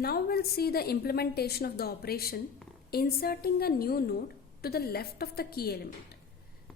Now we'll see the implementation of the operation inserting a new node to the left of the key element.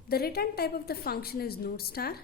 The return type of the function is node star.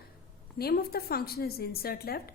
Name of the function is insert left,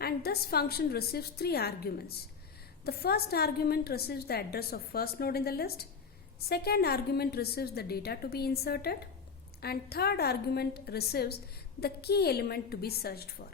and this function receives three arguments. The first argument receives the address of first node in the list. Second argument receives the data to be inserted, and third argument receives the key element to be searched for.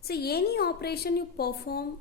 So any operation you perform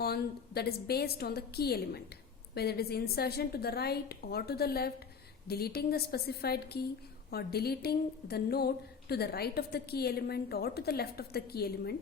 on that is based on the key element, whether it is insertion to the right or to the left, deleting the specified key, or deleting the node to the right of the key element or to the left of the key element,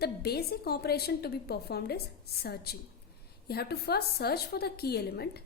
the basic operation to be performed is searching. You have to first search for the key element.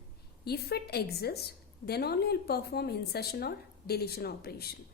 If it exists, then only you'll perform insertion or deletion operation.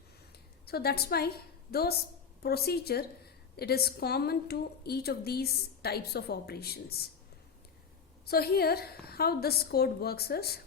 So that's why those procedure, it is common to each of these types of operations. So here how this code works is,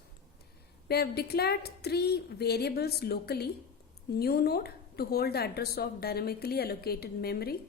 we have declared three variables locally: new node to hold the address of dynamically allocated memory,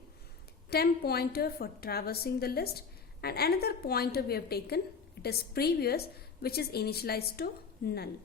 temp pointer for traversing the list, and another pointer we have taken, it is previous, which is initialized to null.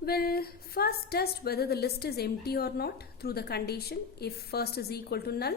We'll first test whether the list is empty or not through the condition. If first is equal to null,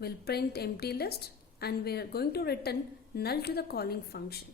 we'll print empty list, and we're going to return null to the calling function.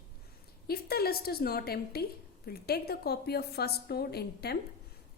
If the list is not empty, we'll take the copy of first node in temp,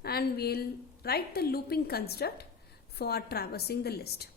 and we'll write the looping construct for traversing the list.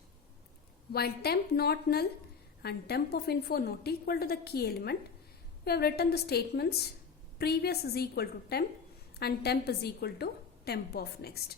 While temp not null and temp of info not equal to the key element, we have written the statements previous is equal to temp and temp is equal to temp of next.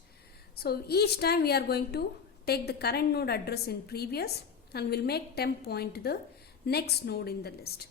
So each time we are going to take the current node address in previous, and we'll make temp point to the next node in the list.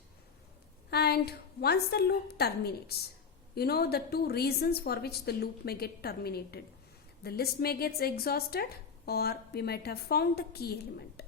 And once the loop terminates, you know the two reasons for which the loop may get terminated. The list may get exhausted, or we might have found the key element.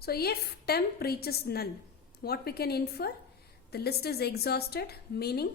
So if temp reaches null, what we can infer? The list is exhausted, meaning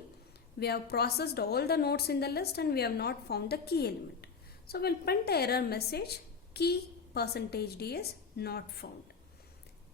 we have processed all the nodes in the list and we have not found the key element. So we'll print the error message, key %d is not found.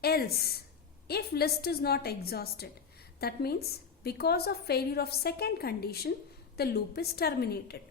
Else, if list is not exhausted, that means because of failure of second condition, the loop is terminated.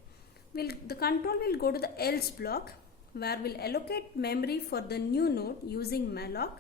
The control will go to the else block, where we'll allocate memory for the new node using malloc.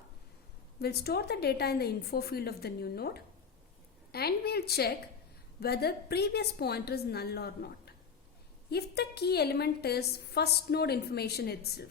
We'll store the data in the info field of the new node, and we'll check whether previous pointer is null or not. If the key element is first node information itself,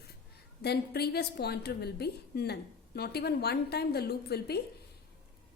then previous pointer will be null. Not even one time the loop will be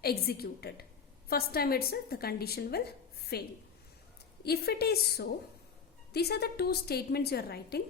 executed. First time itself the condition will fail. If it is so, these are the two statements you are writing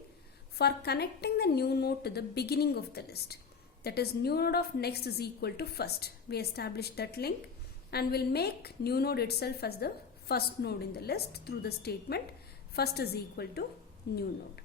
for connecting the new node to the beginning of the list. That is, new node of next is equal to first. We established that link, and we'll make new node itself as the first node in the list through the statement first is equal to new node.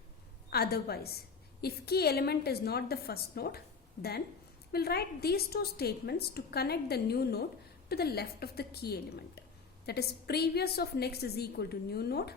Otherwise, if key element is not the first node, then we'll write these two statements to connect the new node to the left of the key element. That is, previous of next is equal to new node,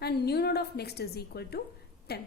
and new node of next is equal to temp.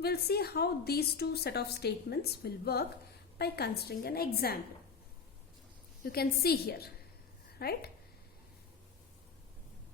We'll see how these two set of statements will work by considering an example. You can see here, right?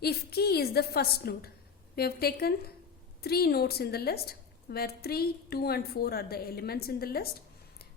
If key is the first node, we have taken three nodes in the list, where 3, 2 and 4 are the elements in the list,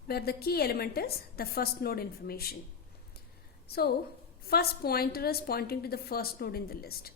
where the key element is the first node information. So first pointer is pointing to the first node in the list.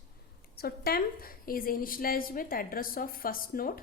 So temp is initialized with address of first node.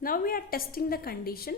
Now we are testing the condition.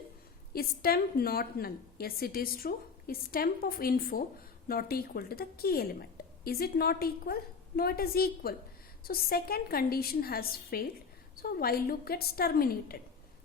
Is temp not null? Yes, it is true. Is temp of info not equal to the key element? Is it not equal? No, it is equal. So second condition has failed. So while loop gets terminated.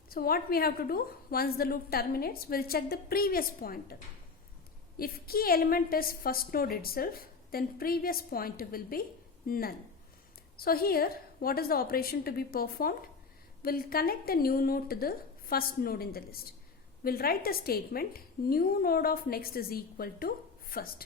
So what we have to do, once the loop terminates, we'll check the previous pointer. If key element is first node itself, then previous pointer will be null. So here, what is the operation to be performed? We'll connect the new node to the first node in the list. We'll write the statement new node of next is equal to first.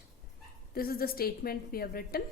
This is the statement we have written.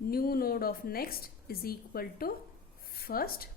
New node of next is equal to first,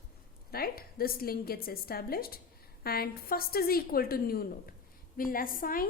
right? This link gets established, and first is equal to new node. We'll assign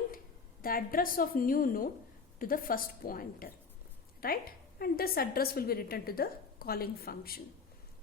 the address of new node to the first pointer, right? and this address will be written to the calling function.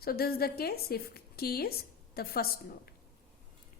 So this is the case if key is the first node.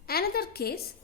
Another case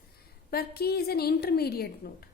where key is an intermediate node,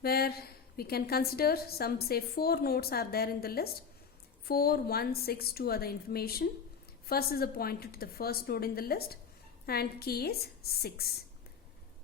where we can consider some say 4 nodes are there in the list. 4, 1, 6, 2 are the information. First is a pointer to the first node in the list and key is 6.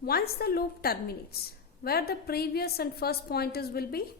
Once the loop terminates, where the previous and first pointers will be,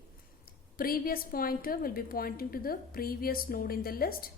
previous pointer will be pointing to the previous node in the list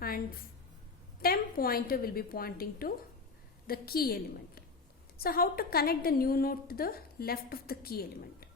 and temp pointer will be pointing to the key element. So how to connect the new node to the left of the key element?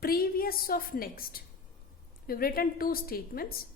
Previous of next. We've written 2 statements.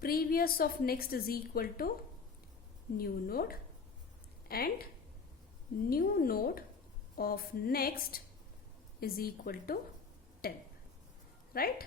Previous of next is equal to new node and new node of next is equal to temp. Right?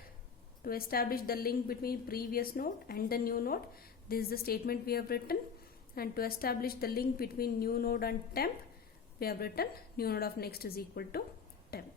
To establish the link between previous node and the new node, this is the statement we have written, and to establish the link between new node and temp, we have written new node of next is equal to temp.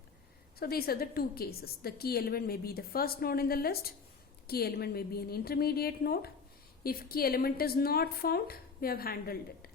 So these are the 2 cases. The key element may be the first node in the list, key element may be an intermediate node. If key element is not found, we have handled it.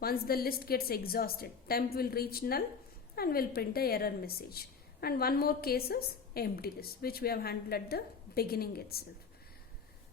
Once the list gets exhausted, temp will reach null and will print a error message. And one more case is empty list, which we have handled at the beginning itself.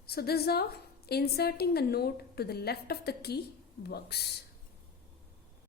So this is how inserting a node to the left of the key works.